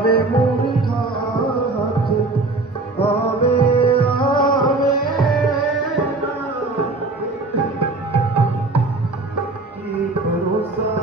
आवे मूर्खा हाथ आवे आवे की भरोसा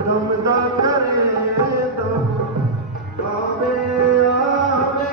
दमदा करे दम आवे आवे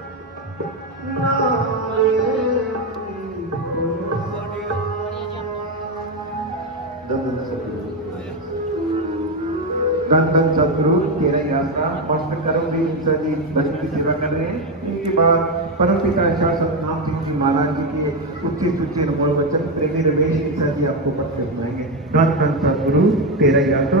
धन धन सतगुरु तेरा यात्रा मस्त करो भी जी भजन की सेवा कर रहे हैं। इनके बाद परम पिता शासक नाम सिंह जी महाराज जी की उच्चे मोड़ वचन प्रेमी रमेश ईसा जी आपको पत्र सुनाएंगे। धन धन सतगुरु तेरा यात्रा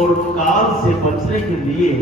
और काल से बचने के लिए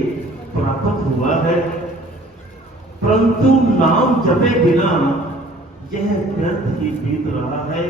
प्राप्त हुआ है, परंतु नाम जपे बिना यह व्यर्थ ही बीत रहा है।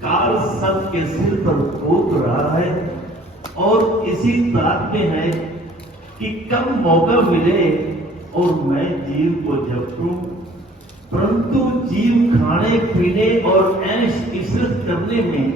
काल सबके सिर पर कूद रहा है और इसी ताक में है कि कब मौका मिले और मैं जीव को जपूं, परंतु जीव खाने पीने और ऐश इशरत करने में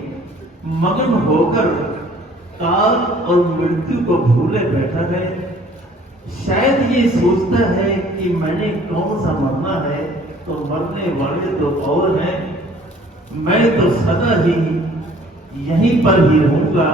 मगन होकर काल और मृत्यु को भूले बैठा है। शायद ये सोचता है कि मैंने कौन सा मरना है, तो मरने वाले तो और हैं, मैं तो सदा ही यहीं पर ही रहूंगा।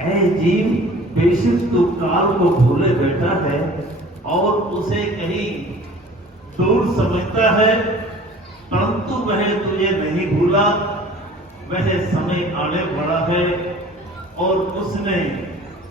ऐ जीव, बेशक तू काल को भूले बैठा है और उसे कहीं दूर समझता है, परंतु वह तुझे नहीं भूला। वह समय आने वाला है और उसने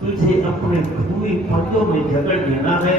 तुझे अपने भूमि पत्तों में जकड़ लेना है,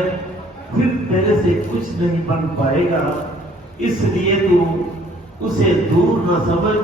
फिर तेरे से कुछ नहीं बन पाएगा। इसलिए तू उसे दूर न समझ,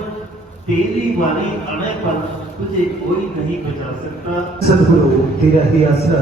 तेरी बारी आने पर तुझे कोई नहीं बचा सकता। सतगुरु तेरा ही आसरा,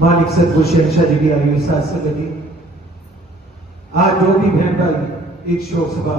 मालिक सतगुरु शहंशाह जी की आयु साथ सदी। आज जो भी बहन भाई एक शोक सभा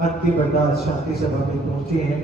अंतिम अरदास शांति सभा में पहुंचे हैं,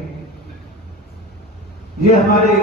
ये हमारे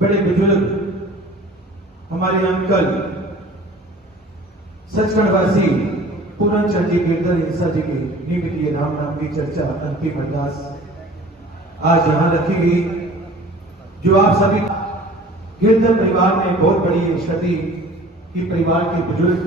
बड़े बुजुर्ग, हमारे अंकल सचखंडवासी पूरन चंद जी गिरधर ईसा जी के निमित्त राम नाम की चर्चा अंतिम अरदास आज यहां रखी गई। जो आप सभी गिरधर परिवार में बहुत बड़ी क्षति की परिवार के बुजुर्ग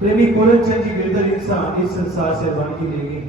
प्रेमी पूरन चंद जी गिरधर ईसा इस संसार से रवानगी ले गए।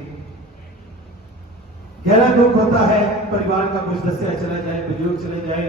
गहरा दुख होता है परिवार का कुछ सदस्य चला जाए, बुजुर्ग चले जाए,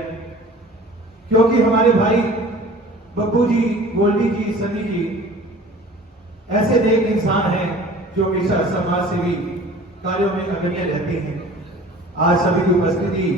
क्योंकि हमारे भाई बब्बू जी, गोल्डी जी, सनी जी ऐसे नेक इंसान हैं जो हमेशा समाज सेवी कार्यों में अग्रणी रहते हैं। आज सभी की उपस्थिति,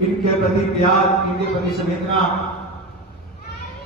इनके प्रति प्यार, इनके प्रति संवेदना,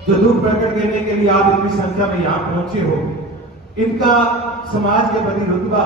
जो दुख प्रकट करने के लिए आप इतनी संख्या में यहां पहुंचे हो, इनका समाज के प्रति रुतबा,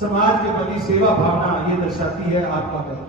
समाज के प्रति सेवा भावना ये दर्शाती है आपका कर्म।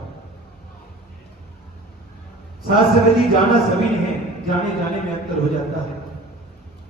साथ संगत जी, जाना सभी ने, जाने जाने में अंतर हो जाता है।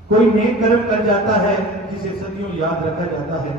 कोई नेक कर्म कर जाता है जिसे सदियों याद रखा जाता है,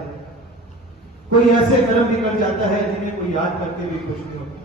कोई ऐसे कर्म भी कर जाता है जिन्हें कोई याद करके भी खुश नहीं होता।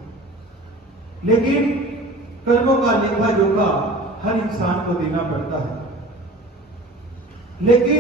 लेकिन कर्मों का लेखा जोखा हर इंसान को देना पड़ता है। लेकिन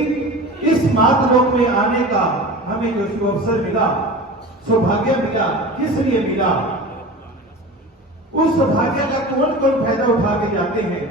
इस मातलोक में आने का हमें जो अवसर मिला, सौभाग्य मिला, किस लिए मिला? उस सौभाग्य का कौन कौन फायदा उठा के जाते हैं?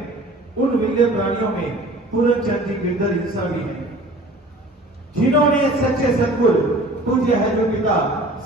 उन विरले प्राणियों में पूरन चंद जी गिरधर ईसा भी हैं, जिन्होंने सच्चे सतगुरु पूज्य है जो पिता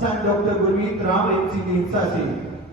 संत डॉक्टर गुरमीत राम रेम सिंह ईसा से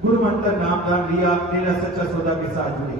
गुरु मंत्र नामदान लिया, मेरा सच्चा सौदा के साथ जुड़े।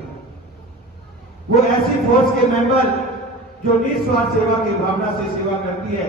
वो ऐसी फोर्स के मेंबर जो निस्वार्थ सेवा की भावना से सेवा करती है।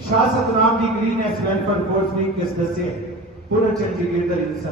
शासक नाम जी ग्रीननेस वेलफेयर फोर्स विंग के सदस्य पूरन चंद जी गिरधर ईसा।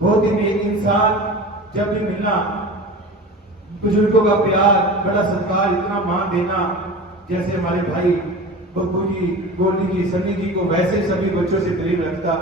बहुत ही नेक इंसान, जब भी मिलना बुजुर्गों का प्यार, बड़ा सत्कार, इतना मान देना, जैसे हमारे भाई बब्बू जी, गोल्डी जी, सन्नी जी को वैसे सभी बच्चों से प्रेम रखता।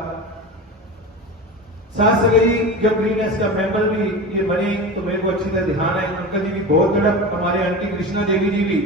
साथ सगई जब ग्रीननेस का मेंबर भी ये बने तो मेरे को अच्छी तरह ध्यान है, अंकल जी भी बहुत तड़प, हमारे आंटी कृष्णा देवी जी भी,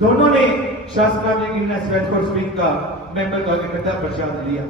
दोनों ने शासना जी ग्रीननेस वेलफेयर विंग का मेंबर का इकट्ठा प्रसाद लिया।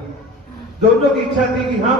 दोनों की इच्छा थी कि हम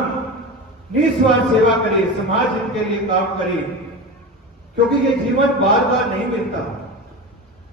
निस्वार्थ सेवा करें, समाज हित के लिए काम करें, क्योंकि ये जीवन बार बार नहीं मिलता।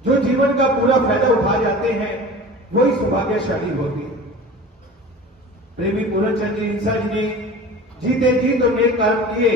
जो जीवन का पूरा फायदा उठा जाते हैं वही सौभाग्यशाली होते हैं। प्रेमी पूर्णचंद जी इंसा जी ने जीते जी तो नेक कर्म किए,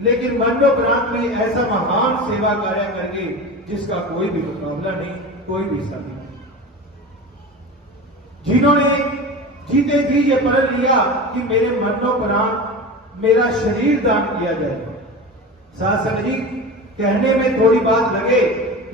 लेकिन मरणोपरांत में ऐसा महान सेवा कार्य करके जिसका कोई भी मुकाबला नहीं, कोई भी साथी नहीं। जिन्होंने जीते जी ये प्रण लिया कि मेरे मरणोपरांत मेरा शरीर दान किया जाए। साथ संग जी, कहने में थोड़ी बात लगे,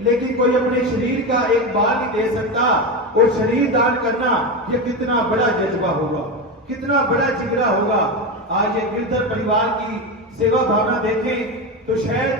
लेकिन कोई अपने शरीर का एक बाल नहीं दे सकता, और शरीर दान करना ये कितना बड़ा जज्बा होगा, कितना बड़ा जिगरा होगा। आज ये गिरधर परिवार की सेवा भावना देखें तो शायद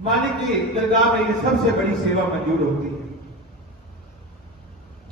मालिक की दरगाह में ये सबसे बड़ी सेवा मंजूर होती है।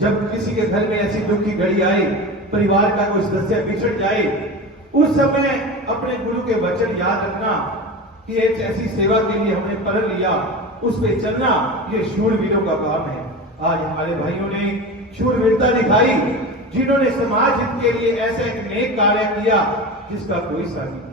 जब किसी के घर में ऐसी दुख की घड़ी आए, परिवार का कोई सदस्य बिछड़ जाए, उस समय अपने गुरु के वचन याद रखना कि एक ऐसी सेवा के लिए हमने प्रण लिया, उस पे चलना ये शूरवीरों का काम है। आज हमारे भाइयों ने शूरवीरता दिखाई, जिन्होंने समाज हित के लिए ऐसा एक नेक कार्य किया जिसका कोई साथी नहीं।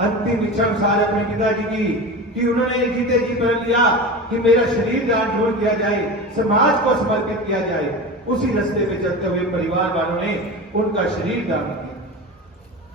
अंतिम इच्छा अनुसार अपने पिताजी की कि उन्होंने जीते जी प्रण लिया कि मेरा शरीर दान जोड़ किया जाए, समाज को समर्पित किया जाए। उसी रास्ते पे चलते हुए परिवार वालों ने उनका शरीर दान किया।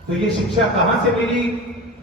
तो ये शिक्षा कहां से मिली?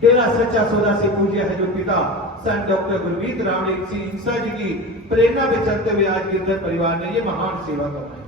डेरा सच्चा सौदा से पूज्य है जो पिता संत डॉक्टर गुरमीत राम सिंह इंसा जी की प्रेरणा में चलते हुए आज गिरधर परिवार ने ये महान सेवा करना है।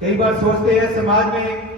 कई बार सोचते हैं समाज में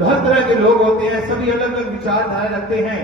हर तरह के लोग होते हैं, सभी अलग अलग विचारधारा रखते हैं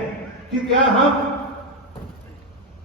कि क्या हम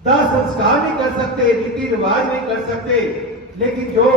दाह संस्कार नहीं कर सकते, रीति रिवाज नहीं कर सकते, लेकिन जो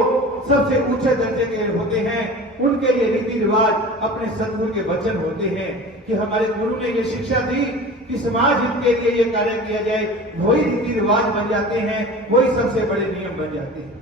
सबसे ऊंचे दर्जे के होते हैं उनके लिए रीति रिवाज अपने सदगुरु के वचन होते हैं कि हमारे गुरु ने ये शिक्षा दी कि समाज हित के लिए ये कार्य किया जाए, वही रीति रिवाज बन जाते हैं, वही सबसे बड़े नियम बन जाते हैं।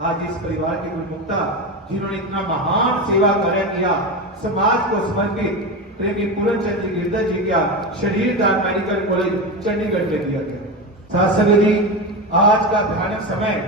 आज इस परिवार के गुरुमुक्ता जिन्होंने इतना महान सेवा कार्य किया, समाज को समर्पित प्रेमी पूर्णचंद जी गिरधर जी का शरीर दान मेडिकल कॉलेज चंडीगढ़ में दिया गया। साथ संगत जी, आज का भयानक समय,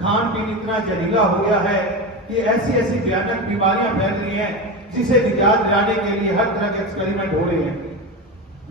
खान पीन इतना जहरीला हो गया है कि ऐसी ऐसी भयानक बीमारियां फैल रही हैं जिसे निजात दिलाने के लिए हर तरह के एक्सपेरिमेंट हो रहे हैं।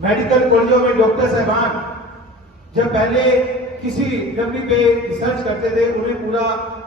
मेडिकल कॉलेजों में डॉक्टर साहबान जब पहले किसी बीमारी पे रिसर्च करते थे, उन्हें पूरा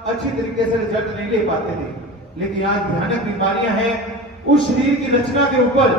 अच्छी तरीके से रिजल्ट नहीं ले पाते थे, लेकिन आज भयानक बीमारियां हैं। उस शरीर की रचना के ऊपर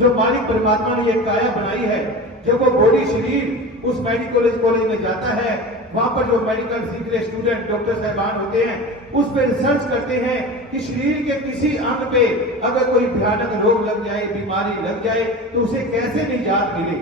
जो मालिक परमात्मा ने ये काया बनाई है, जब वो बॉडी शरीर उस मेडिकल कॉलेज में जाता है, वहां पर जो मेडिकल सीख रहे स्टूडेंट डॉक्टर साहबान होते हैं उस पर रिसर्च करते हैं कि शरीर के किसी अंग पे अगर कोई भयानक रोग लग जाए, बीमारी लग जाए, तो उसे कैसे निजात मिले।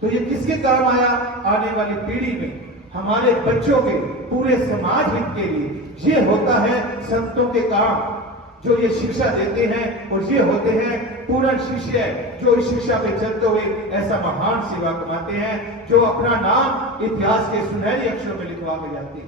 तो ये किसके काम आया? आने वाली पीढ़ी में हमारे बच्चों के, पूरे समाज हित के लिए ये होता है संतों के काम जो ये शिक्षा देते हैं, और ये होते हैं पूर्ण शिष्य जो इस शिक्षा पे चलते हुए ऐसा महान सेवा कमाते हैं, जो अपना नाम इतिहास के सुनहरे अक्षरों में लिखवा के जाते हैं।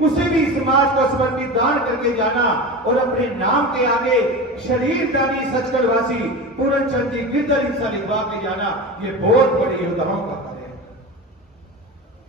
उसे भी समाज को समर्पित दान करके जाना और अपने नाम के आगे शरीर दानी सचखंड वासी पूर्णचंद जी गिरधर इंसा लिखवा के जाना, ये बहुत बड़ी योद्धाओं का कार्य है,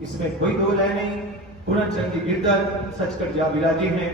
इसमें कोई दो राय नहीं। पूर्णचंद जी गिरधर सचखंड जा विराजी हैं,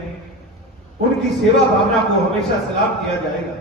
उनकी सेवा भावना को हमेशा सलाम किया जाएगा।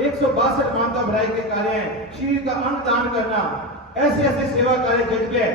162 मानता भलाई के कार्य हैं, शरीर का अंग दान करना, ऐसे ऐसे सेवा कार्य जज्बे,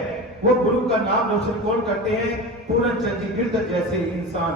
वो गुरु का नाम रोशन कौन करते हैं? पूर्णचंद जी गिरधर जैसे इंसान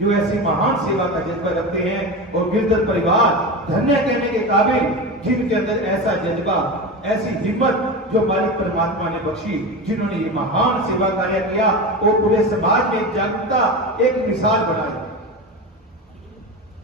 जो ऐसी महान सेवा का जज्बा रखते हैं। और गिरधर परिवार धन्य कहने के काबिल, जिनके अंदर ऐसा जज्बा, ऐसी हिम्मत जो मालिक परमात्मा ने बख्शी, जिन्होंने ये महान सेवा कार्य किया और पूरे समाज में जागरूकता, एक मिसाल बनाई।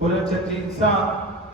पूर्णचंद जी इंसान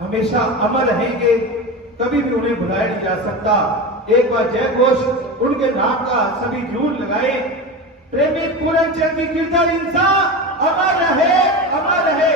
हमेशा अमर रहेंगे, कभी भी उन्हें भुलाया नहीं जा सकता। एक बार जय घोष उनके नाम का सभी जरूर लगाए। प्रेमी पूर्णचंद जी गिरधर इंसा अमर रहे, अमर रहे।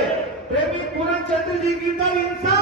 प्रेमी पूर्णचंद जी गिरधर इंसा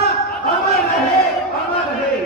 अमर रहे, अमर रहे।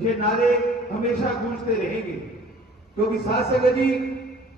ये नारे हमेशा गूंजते रहेंगे, क्योंकि साथ संगत जी,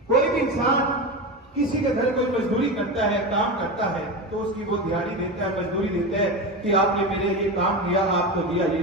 कोई भी इंसान किसी के घर कोई मजदूरी करता है, काम करता है, तो उसकी वो दिहाड़ी देता है, मजदूरी देता है कि आपने मेरे ये काम किया, आपको दिया ये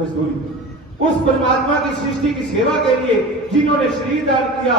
मजदूरी। उस परमात्मा की सृष्टि की सेवा के लिए जिन्होंने शरीर दान किया,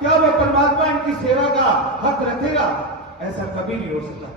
क्या वो परमात्मा इनकी सेवा का हक रखेगा? ऐसा कभी नहीं हो सकता।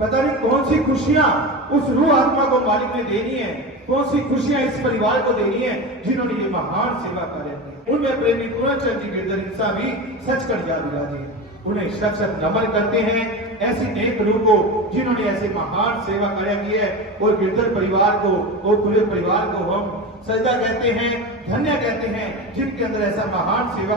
पता नहीं कौन सी खुशियां उस रूह आत्मा को मालिक ने देनी है, कौन सी खुशियां इस परिवार को देनी है जिन्होंने ये महान सेवा कार्य किया। उनमें प्रेमी पूर्णचंद जी गिरधर इंसा भी सचखंड जा विराजे। उन्हें शत शत नमन करते हैं। ऐसी नेक रूह को जिन्होंने ऐसे महान सेवा कार्य की है, और गिरधर परिवार को और पूरे परिवार को हम सजदा कहते हैं, धन्य कहते हैं, जिनके अंदर ऐसा महान सेवा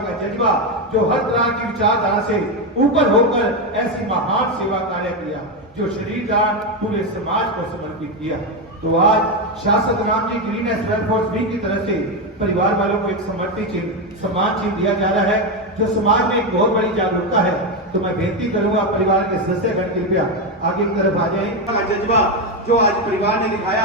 का जज्बा, जो हर तरह की विचारधारा से ऊपर होकर ऐसी महान सेवा कार्य किया, जो शरीर दान पूरे समाज को समर्पित किया। तो आज शासक नाम जी ग्रीन वेलफेयर विंग की तरफ से परिवार वालों को एक समर्पित चिन्ह, सम्मान चिन्ह दिया जा रहा है, जो समाज में एक बहुत बड़ी जागरूकता है। तो मैं बेनती करूंगा परिवार के सदस्यगण कृपया आगे की तरफ आ जाएं। का जज्बा जो आज परिवार ने दिखाया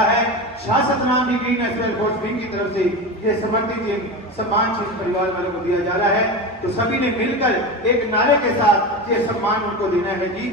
है, शासक नाम जी ग्रीन वेलफेयर विंग की तरफ से ये समर्पित चिन्ह, सम्मान चिन्ह परिवार वालों को दिया जा रहा है। तो सभी ने मिलकर एक नारे के साथ ये सम्मान उनको देना है जी।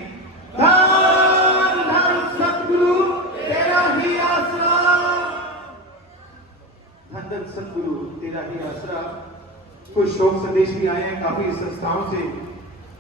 धन धन सतगुरु तेरा ही आसरा, धन धन सतगुरु तेरा ही आसरा। कुछ शोक संदेश भी आए हैं काफी संस्थाओं से,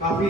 काफी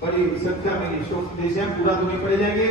बड़ी संख्या में ये शोक संदेश हैं, पूरा तो नहीं पढ़े जाएंगे,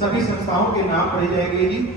सभी संस्थाओं के नाम पढ़े जाएंगे जी।